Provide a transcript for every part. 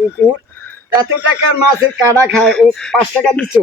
কুকুর এত টাকার মাছের কাটা খায় ও 5 টাকা দিছ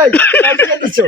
এই 5 টাকা দিছ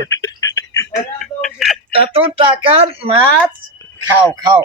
এত টাকার মাছ খাও খাও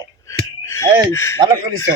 এই ভালো করিস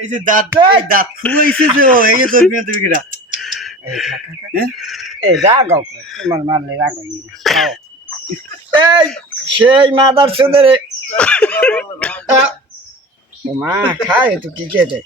এই যে দাঁত দাঁত খুয়াইছে যে এই যে তোর তুমি কিরা এই রাগ তোমার মারলে রাগ খাও এই সেই মাদার চোদের মা খায় তো কি খেতে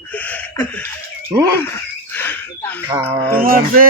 তোমার যে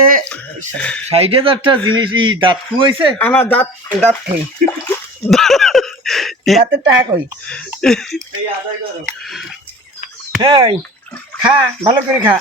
60,000টা জিনিস এই দাঁত খুয়াইছে আমার দাঁত দাঁত খাই দাঁতের টাকা কই এই আদায় করো এই খা ভালো করে খা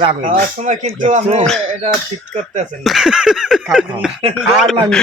খাওয়ার সময় কিন্তু আপনি এটা ঠিক করতে আছেন আর মানি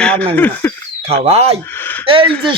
খাও ভাই এই যে